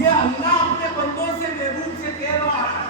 یہ اللہ اپنے بندوں سے محبوب سے کہہ رہا ہے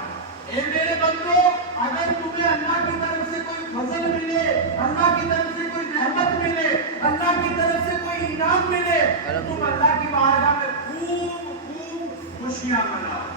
اے میرے بندو اگر تمہیں اللہ کی طرف سے کوئی فضل ملے اللہ کی طرف سے کوئی رحمت ملے اللہ کی طرف سے کوئی انعام ملے تم اللہ کی بارگاہ میں خوب خوشیاں مناؤ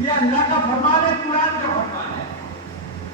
یہ اللہ کا فرمان ہے قرآن کا فرمان ہے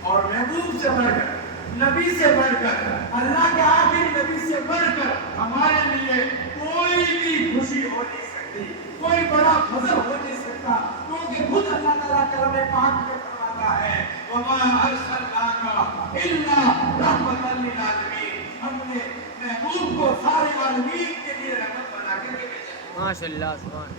اور محبوب سے بڑھ کر نبی سے بڑھ کر اللہ کے آخری نبی سے بڑھ کر ہمارے لیے کوئی بھی خوشی ہو نہیں سکتی کوئی بڑا فضل ہو نہیں سکتا کیونکہ خود اللہ تعالیٰ کلام پاک میں فرماتا ہے وَمَا أَرْسَلْنَاكَ إِلَّا رَحْمَةً لِلْعَالَمِينَ ہم نے محبوب کو سارے عالمین کے لیے رحمت بنا کے بھیجا ماشاءاللہ سبحان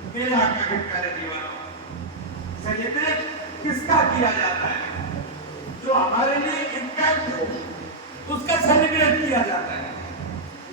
میرے آقا کے پیارے دیوانوں سیلیبریٹ کس کا کیا جاتا ہے جو ہمارے لیے امپیکٹ ہو اس کا سیلیبریٹ کیا جاتا ہے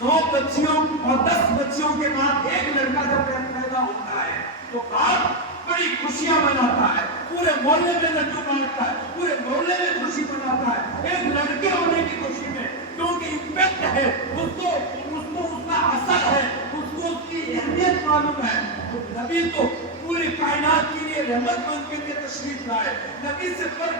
9 بچیوں اور 10 بچیوں کے بعد ایک لڑکا جب پیدا ہوتا ہے تو باپ بڑی خوشیاں مناتا ہے پورے محلے میں لڈو بانٹتا ہے پورے محلے میں خوشی مناتا ہے ایک لڑکے ہونے کی خوشی میں کیونکہ امپیکٹ ہے اس کو اس کا اثر ہے اس کو اس کی اہمیت معلوم ہے تو نبی تو پوری کائنات کے لیے رحمت بن کے تشریف لائے نبی سے بڑھ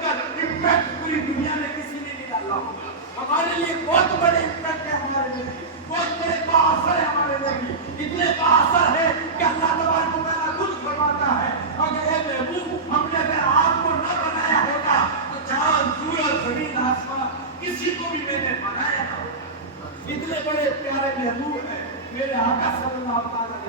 کر امپیکٹ پوری دنیا میں کسی نے نہیں ڈالا ہوگا ہمارے لیے بہت بڑے امپیکٹ ہے ہمارے لیے بہت بڑے بااثر ہے ہمارے لیے اتنے بااثر ہے کہ اللہ تبارک و تعالیٰ خود فرماتا ہے اگر اے محبوب ہم نے اگر آپ کو نہ بنایا ہوتا تو چاند سورج زمین آسمان کسی کو بھی میں نے بنایا نہ ہوتا اتنے بڑے پیارے محبوب ہیں میرے آقا صلی اللہ علیہ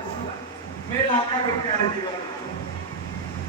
وسلم میرے آقا کے پیارے دیوانے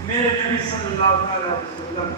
میرے نبی صلی اللہ علیہ وسلم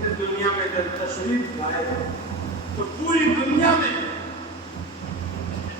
اس دنیا میں جب تشریف لائے تو پوری دنیا میں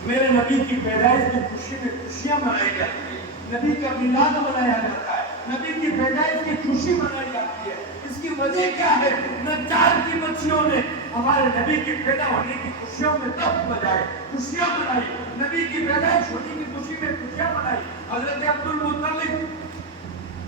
میرے نبی کی پیدائش کی خوشی میں خوشیاں منائی جاتی ہیں نبی کا میلاد منایا جاتا ہے نبی کی پیدائش کی خوشی منائی جاتی ہے اس کی وجہ کیا ہے نجار کی بچیوں نے ہمارے نبی کی پیدا ہونے کی خوشیوں میں تب بجائے خوشیاں منائی نبی کی پیدائش ہونے کی خوشی میں خوشیاں منائی حضرت عبد المطلب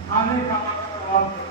کھانے کا مقام کر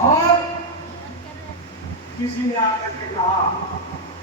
اور کسی نے آ کر کے کہا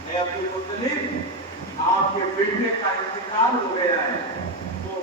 اے عبد المطلب آپ کے بیٹے کا انتقال ہو گیا ہے تو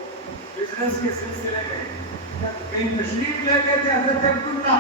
بزنس کے سلسلے میں کہیں تشریف لے گئے تھے حضرت عبداللہ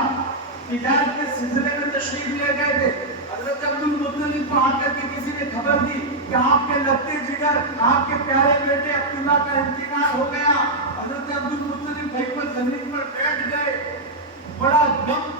تجارت کے سلسلے میں تشریف لے گئے تھے حضرت عبد المطلب کو آ کر کے کسی نے خبر دی کہ آپ کے لگتے جگر آپ کے پیارے بیٹے عبداللہ کا انتقال ہو گیا حضرت عبد المطلب خیمت زمین پر بیٹھ گئے بڑا غم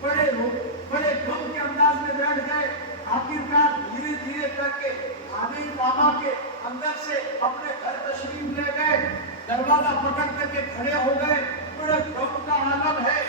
بڑے غم کے انداز میں بیٹھ گئے آخرکار دھیرے دھیرے کر کے خانے کعبہ کے اندر سے اپنے گھر تشریف لے گئے دروازہ پکڑ کر کے کھڑے ہو گئے بڑے غم کا عالم ہے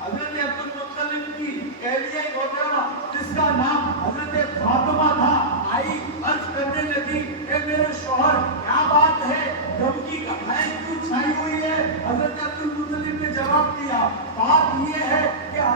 حضرت عبد المطلب کی اہلیہ محترمہ جس کا نام حضرت فاطمہ تھا آئی عرض کرنے لگی اے میرے شوہر کیا بات ہے غم کی گھٹائیں کیوں چھائی ہوئی ہے حضرت عبد المطلب نے جواب دیا بات یہ ہے کہ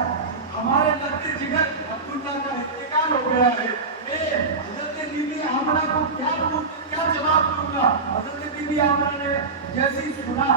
ہمارے لگتے جگر عبداللہ کا انتقال ہو گیا ہے میں حضرت بی بی آمنہ کو کیا جواب دوں گا حضرت بی بی آمنہ نے جیسے ہی سنا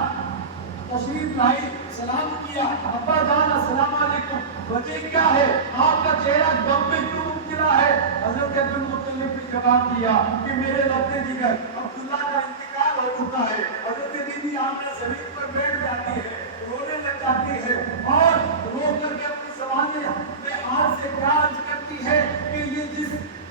تشریف لائی سلام کیا ابا جان السلام علیکم وجہ کیا ہے آپ کا چہرہ غم میں کیوں مبتلا ہے حضرت عبد المطلب نے جواب دیا کہ میرے لگتے جگر عبداللہ کا انتقال ہو چکا ہے حضرت بی بی آمنہ زمین پر بیٹھ جاتی ہے رونے لگ جاتی ہے اور رو کر کے اپنی زبانیں میں آج سے کاج کرتی ہے کہ یہ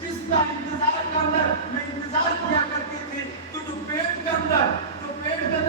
جس کا انتظار کے اندر میں انتظار کیا کرتی تھی تو جو پیٹ کے اندر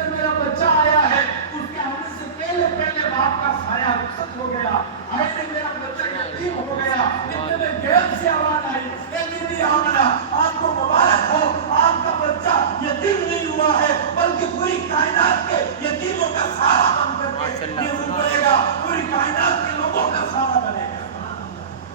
میرا بچہ آیا ہے اس کے آنے سے پہلے باپ کا سایہ رخصت ہو گیا آئے میرا بچہ یتیم ہو گیا اتنے میں غیب سے آواز آئی اے بی بی آمنہ آپ کو مبارک ہو آپ کا بچہ یتیم نہیں ہوا ہے بلکہ پوری کائنات کے یتیموں کا سہارا بن کر کے یہ بنے گا پوری کائنات کے لوگوں کا سہارا بنے گا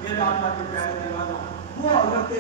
میرے آقا کے پیارے دیوانوں وہ حضرت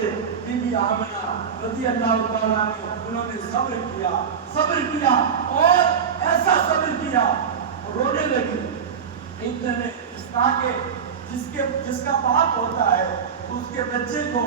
بی بی آمنہ رضی اللہ تعالیٰ عنہ انہوں نے صبر کیا اور ایسا صبر کیا رونے لگی اتنے تاکہ جس کا باپ ہوتا ہے اس کے بچے کو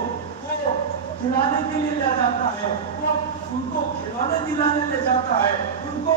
وہ کھلانے کے لیے لے جاتا ہے وہ ان کو کھلانے دلانے لے جاتا ہے ان کو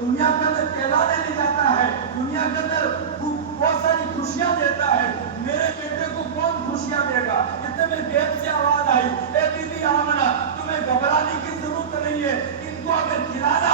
دنیا کے اندر کہلانے لے جاتا ہے دنیا کے اندر بہت ساری خوشیاں دیتا ہے میرے بیٹے کو کون خوشیاں دے گا اتنے میں غیب سے آواز آئی اے بی بی آمنہ تمہیں گھبرانے کی ضرورت نہیں ہے ان کو اگر کھلانا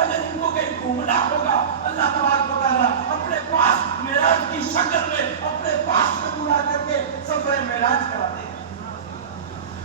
अगर इनको कहीं घूमना होगा, अल्लाह तबारक व तआला अपने पास मेराज की शक्ल में अपने पास में बुला करके सफर मेराज कराते हैं।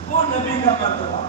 वो नबी का मर्तबा।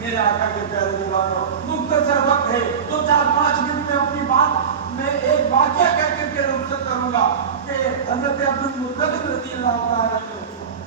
मेरे आका के प्यारे दीवानों, मुख्तसर वक्त है, 2-4-5 मिनट में अपनी बात मैं एक वाकया कह करके रुखसत करूंगा कि हजरत अब्दुल मुत्तलिब रज़ियल्लाहु ताला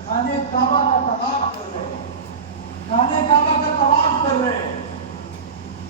खाने काबा का तवाफ कर रहे हैं, खाने काबा का तवाफ कर रहे हैं।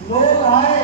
लोग आए,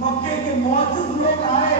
मक्के के मौजूद लोग आए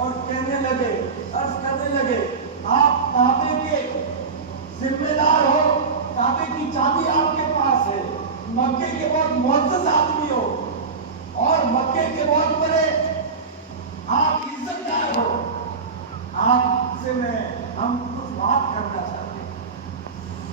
और कहने लगे, अर्ज करने लगे, आप काबे के जिम्मेदार हो, काबे की चाबी आपके पास है, मक्के के बहुत मुअज़्ज़ज़ आदमी हो और मक्के के बहुत बड़े आप इज्जतदार हो, आपसे हम कुछ बात करना चाहते हैं।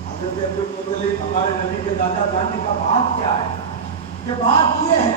हज़रत अब्दुल मुत्तलिब हमारे नबी के दादा जानने का बात क्या है? कि बात ये है,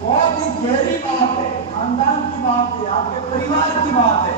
बहुत ही गहरी बात है, खानदान की बात है, आपके परिवार की बात है।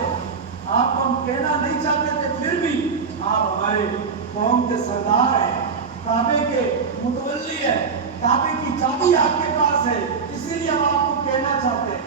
आप हम कहना नहीं चाहते थे, फिर भी आप हमारे कौम के सरदार हैं, काबे के मुतवल्ली है, काबे की चाबी आपके पास है, इसीलिए हम आपको कहना चाहते हैं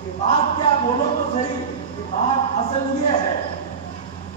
कि बात क्या, बोलो तो सही। कि बात असल ये है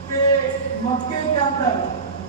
कि मक्के के अंदर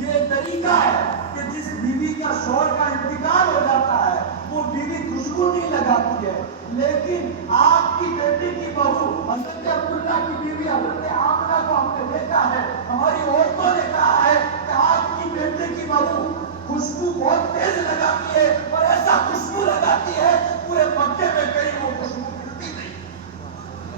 ये तरीका है कि जिस बीवी का शौहर का इंतकाल हो जाता है वो बीवी खुशबू नहीं लगाती है, लेकिन आपकी बेटी की बहू हज़रत अब्दुल्ला की बीवी हज़रत आमना को हमने देखा है, हमारी औरतों ने कहा है कि आपकी बेटी की बहू खुशबू बहुत तेज लगाती है और ऐसा खुशबू लगाती है पूरे मक्के में कहीं वो खुशबू मिलती नहीं।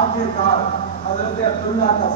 आखिरकार हज़रत अब्दुल्ला का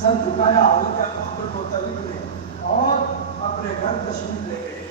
सर झुकाया हज़रत अब्दुल मुत्तलिब ने और अपने घर तशरीफ ले गए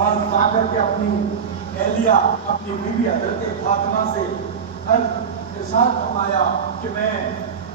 और जाकर के अपनी एहलिया, अपनी बीवी हज़रत फातिमा से इरशाद फरमाया कि मैं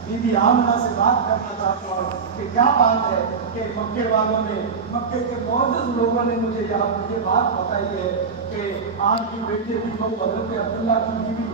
बीबी आमना से बात करना चाहता हूँ कि क्या बात है कि मक्के वालों ने, मक्के के मौजूद लोगों ने मुझे ये बात बताई है कि आपकी बेटे की बहू हज़रत अब्दुल्ला की बीवी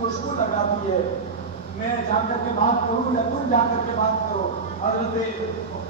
खुशबू लगाती है। मैं जाकर के बात करूँ या तुम जाकर के बात करो? हज़रत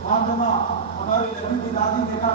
फातिमा हमारे नबी की दादी ने कहा,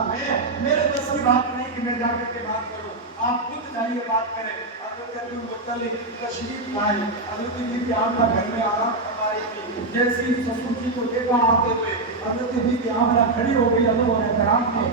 मेरे बस की बात नहीं कि मैं जाकर के बात करूँ, आप खुद जाइए बात करें। हज़रत अब्दुल मुत्तलिब तशरीफ लाए, हज़रत बीबी आमना घर में आराम फरमा रही थी। जैसे ही ससुर जी को देखा आते हुए हज़रत बीबी आमना खड़ी हो गई, अल्लाह ने कराम में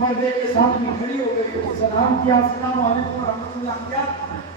पर्दे के साथ में खड़ी हो गई, सलाम किया, अस्सलाम वालेकुम रहमतुल्लाह किया।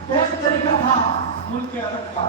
कौन तरीका था मुल्क अरब का?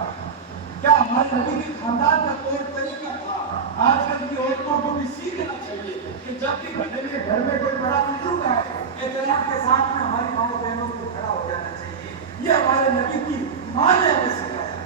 क्या हमारे नबी के खानदान का कोई तरीका था? आजकल की औरतों को भी सीखना चाहिए कि जब भी घर में कोई बड़ा बुजुर्ग है, एहतराम के साथ में हमारी माँ बहनों को खड़ा हो जाना चाहिए। ये हमारे नबी की माँ ने हमें सिखाया।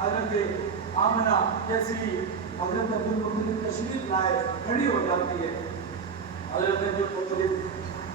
हज़रत आमना जैसी हज़रत अब्दुल मुत्तलिब तशरीफ लाए, खड़ी हो जाती है। हज़रत अब्दुल मुत्तलिब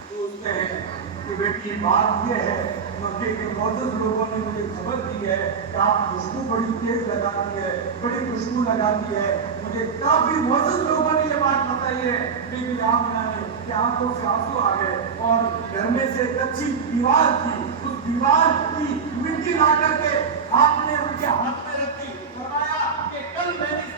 पूछते हैं कि बेटी बात ये है, मक्के के मौजूद लोगों ने मुझे खबर दी है कि आप खुशबू बड़ी तेज लगाती है, बड़ी खुशबू लगाती है। मुझे काफी मौजूद लोगों ने ये बात बताई है। बीबी आमना ने कि आंखों से आंसू आ गए और घर में से कच्ची दीवार थी, उस दीवार की मिट्टी ला करके आपने उनके हाथ में रखी, फरमाया कि कल मैंने इस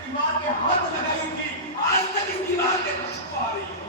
दीवार के हाथ लगाई थी, आज तक इस दीवार के खुशबू आ रही है।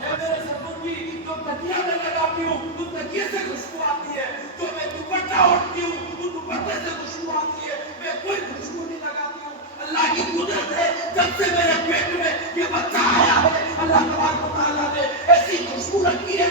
मेरे ससुर जी, तो तकिया में लगाती हूँ तो तकिए से खुशबू आती है, तो मैं दुपट्टा ओढ़ती हूँ तो दुपट्टे से खुशबू आती है, मैं कोई खुशबू नहीं लगाती हूँ। अल्लाह की कुदरत है, जब से मेरे पेट में ये बच्चा आया है, अल्लाह तबारक व तआला ने ऐसी खुशबू रखी है,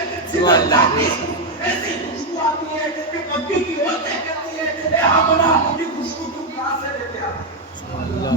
ऐसी खुशबू आती है कि मक्के की औरतें कहती है, ए आमना, ये खुशबू तुम कहाँ से लेके आती?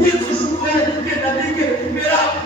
ये खुशबू है कि नबी के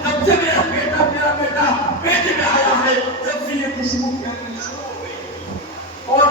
जब से मेरा बेटा पेट में आया है, जब से ये खुशबू फैलनी शुरू हो गई। और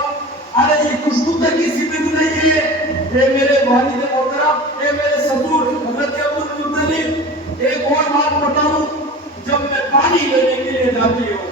अरे ये खुशबू तक की सीमित नहीं है, ये मेरे वालिद मोहतरम, ये मेरे ससुर हज़रत अब्दुल मुत्तलिब, एक और बात बताऊं, जब मैं पानी लेने के लिए जाती हूँ,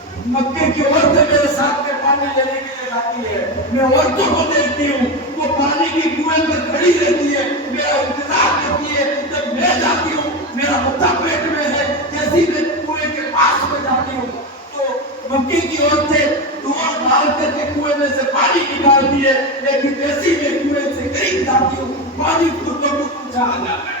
मक्के की औरतें मेरे साथ में पानी लेने के लिए जाती है, मैं औरतों को देखती हूँ, वो पानी की कुएं पर खड़ी रहती है, मेरा इंतजार करती है। जब मैं जाती हूँ, मेरा बच्चा पेट में है, जैसी मैं कुएं के पास में जाती हूँ तो मक्के की औरतें धुआं डाल करके कुएं में से पानी निकालती है, लेकिन जैसी मैं कुएं से करीब जाती हूँ, पानी खुद ब खुद ऊंचा आ जाता है,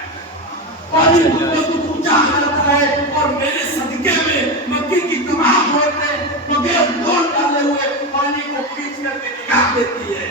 पानी खुद ब खुद ऊंचा आ जाता है। और मेरे सदके में मक्के की तमाम औरतें बगैर दौड़ डाले हुए पानी को खींच करके निकाल देती है।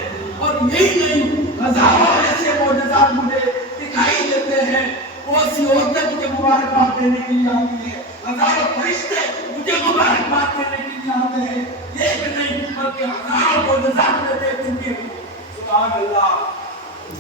यही नहीं, हजारों ऐसे मौजूदात मुझे दिखाई देते हैं। बहुत सी औरतें मुझे मुबारकबाद देने के लिए आती है, हजारों फरिश्ते मुझे मुबारकबाद देने के लिए आते हैं। एक नहीं बल्कि हजारों मौजूदात में देख चुकी हूँ। सुभान अल्लाह।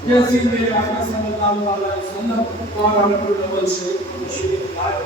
जैसे मेरे आका सल्लल्लाहु अलैहि वसल्लम और रब्बुल अव्वल शरीफ को तशरीफ लाए,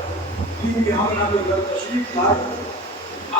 बीवी हमना में घर तशरीफ लाए,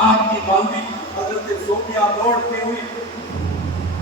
आपकी बांदी हजरत सोफिया दौड़ती हुई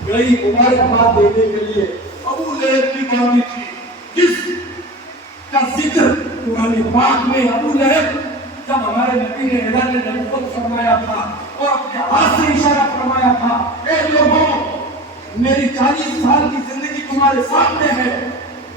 गई मुबारकबाद देने के लिए। अबू लहब की बांदी थी जिसका जिक्र कुरान पाक में अबू लहब जब हमारे नबी ने ऐलान नबूवत फरमाया था और अपने हाथ से इशारा फरमाया था, ए लोगों, मेरी 40 साल की जिंदगी तुम्हारे सामने है,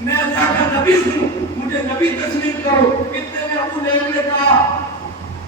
मैं अल्लाह का नबी हूँ, मुझे नबी तस्लीम करो। इतने में अबू लहब ने कहा,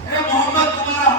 ए मोहम्मद, तुम्हारा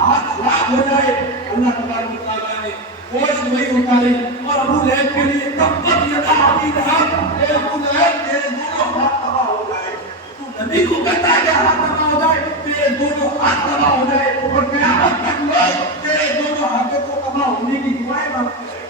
हाथ हलाक हो जाए। अल्लाह तबारक व तआला ने फौज वही उतारी और अबू लहब के लिए तब्बत यदा अबी लहब, ए अबू लहब, तेरे दोनों हाथ तबाह हो जाए। तू नबी को कहता है कि हाथ तबाह हो जाए, तेरे दोनों हाथ तबाह हो जाए और क़यामत तक लोग तेरे दोनों हाथों को तबाह होने की दुआएं मांगते हैं।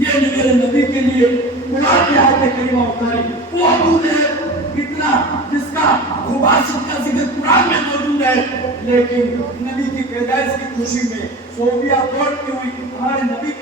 ये मेरे नबी के लिए कुरान की आयत करीमा उतारी। वो अबू लहब कितना जिसका खुबासत का जिक्र कुरान में मौजूद है, लेकिन नबी की पैदाइश की खुशी में सोफिया दौड़ती हुई हमारे नबी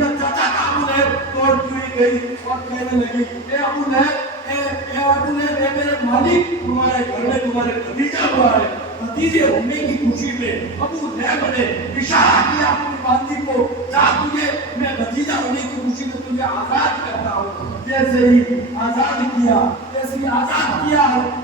का चाचा का अबू लहब दौड़ती हुई गई और कहने लगी, ए अबू लहब, ए मेरे मालिक, तुम्हारे घर में तुम्हारे भतीजा हुआ है। भतीजे होने की खुशी में अबू लहब ने इशारा किया अपनी बांदी को, जा तुझे मैं भतीजा होने की खुशी में तुझे आजाद करता हूँ। जैसे ही आजाद किया,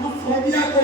उस सोफिया को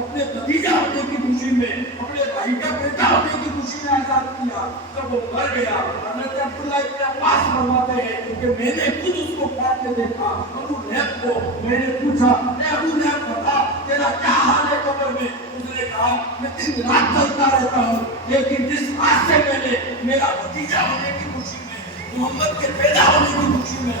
अपने भतीजा होने की खुशी में, अपने भाई का बेटा होने की खुशी में आजाद किया। जब वो मर गया, हज़रत अब्दुल्लाह इब्न अब्बास फरमाते हैं कि मैंने खुद उसको ख्वाब में देखा, अबू लहब को। मैंने पूछा, ए अबू लहब, बता तेरा क्या हाल है कब्र में? उसने कहा, मैं दिन रात चलता रहता हूँ, लेकिन जिस रात से मैंने मेरा भतीजा होने की खुशी में, मोहम्मद के पैदा होने की खुशी में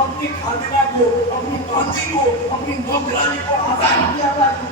अपनी खादिमा को, अपनी बांदी को, अपनी नौकरानी को आजाद किया था, इस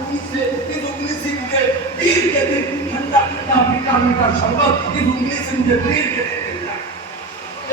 उंगली से मुझे पीर के दिन ठंडा ठंडा मीठा मीठा शरबत इस उंगली से मुझे पीर के दिन मिला।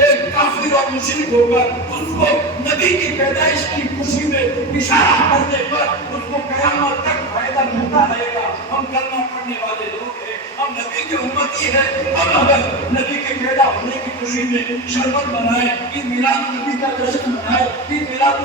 एक काफिर और मुशरिक होकर उसको नबी की पैदाइश की खुशी में इशारा करने पर उसको क़यामत तक फायदा मिलता रहेगा। हम कलमा पढ़ने वाले लोग हैं, हम नबी के उम्मती हैं। हम अगर नबी के पैदा होने की खुशी में शरबत बनाए, ईद मिलाद नबी का जश्न मनाए, ईद मिलाद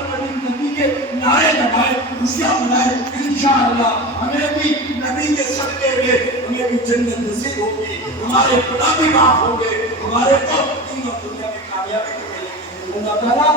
नबी के नारे लगाए, खुशियां मनाए, इंशाअल्लाह हमें भी नबी के सदक़े में हमें भी जन्नत नसीब होगी, हमारे गुनाह भी माफ होंगे, हमारे को दीन और दुनिया में कामयाबी मिलेगी। अल्लाह ताला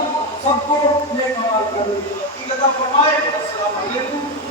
सबको नेक अमाल करने की तौफीक अता फरमाए। अस्सलाम वालेकुम व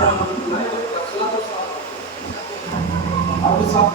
रहमतुल्लाहि व बरकातहू। आप सब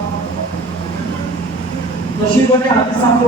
तशरीफ रखें, हाथी साहब को